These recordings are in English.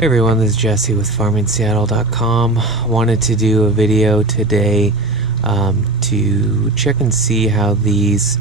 Hey everyone, this is Jesse with farmingseattle.com. Wanted to do a video today to check and see how these,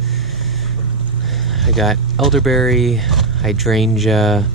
I got elderberry, hydrangea,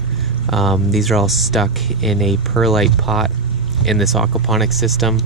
these are all stuck in a perlite pot in this aquaponics system.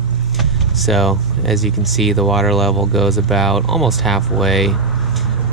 So as you can see, the water level goes about almost halfway,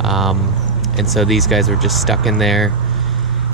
and so these guys are just stuck in there.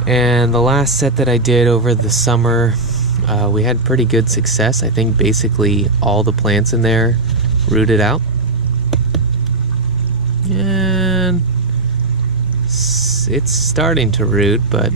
And the last set that I did over the summer, we had pretty good success. I think basically all the plants in there rooted out. And it's starting to root, but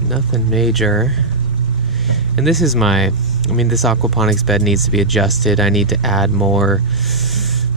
nothing major. And this is this aquaponics bed needs to be adjusted. I need to add more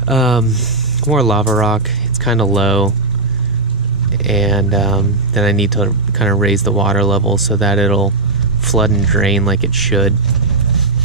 lava rock. It's kind of low. And then I need to kind of raise the water level so that it'll flood and drain like it should.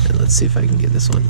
And let's see if I can get this one.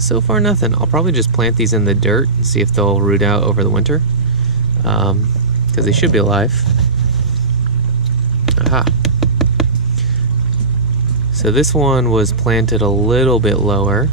So far nothing. I'll probably just plant these in the dirt and see if they'll root out over the winter, because they should be alive. Aha. So this one was planted a little bit lower,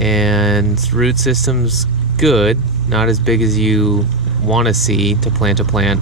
and root system's good, not as big as you want to see to plant a plant.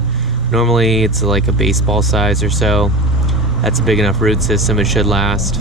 Normally it's like a baseball size or so. That's a big enough root system, it should last.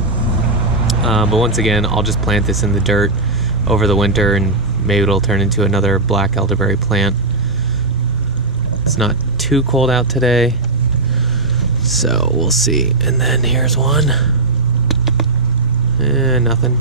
But once again, I'll just plant this in the dirt over the winter and maybe it'll turn into another black elderberry plant. It's not too cold out today, so we'll see. And then here's one. Nothing.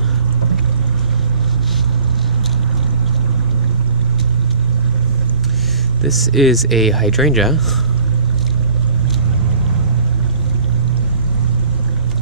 This is a hydrangea,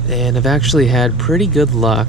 and I've actually had pretty good luck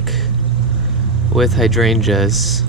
with hydrangeas.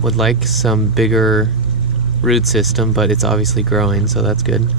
Would like some bigger root system, but it's obviously growing, so that's good.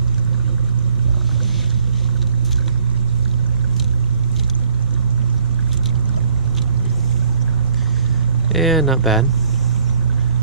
And not bad.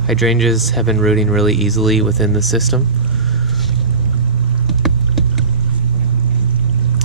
Hydrangeas have been rooting really easily within the system.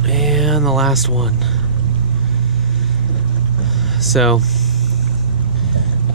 And the last one. So,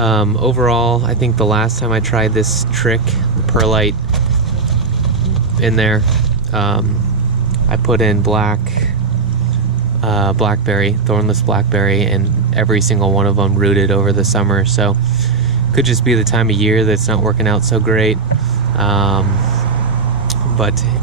overall, I think the last time I tried this trick, the perlite in there, I put in blackberry, thornless blackberry, and every single one of them rooted over the summer. So could just be the time of year that's not working out so great, but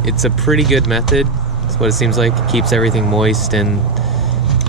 it's a pretty good method. That's what it seems like. It keeps everything moist and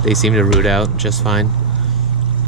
they seem to root out just fine.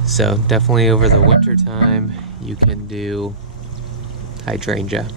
So definitely over the winter time you can do hydrangea.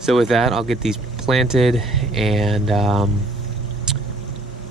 So with that, I'll get these planted and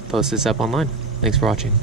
post this up online. Thanks for watching.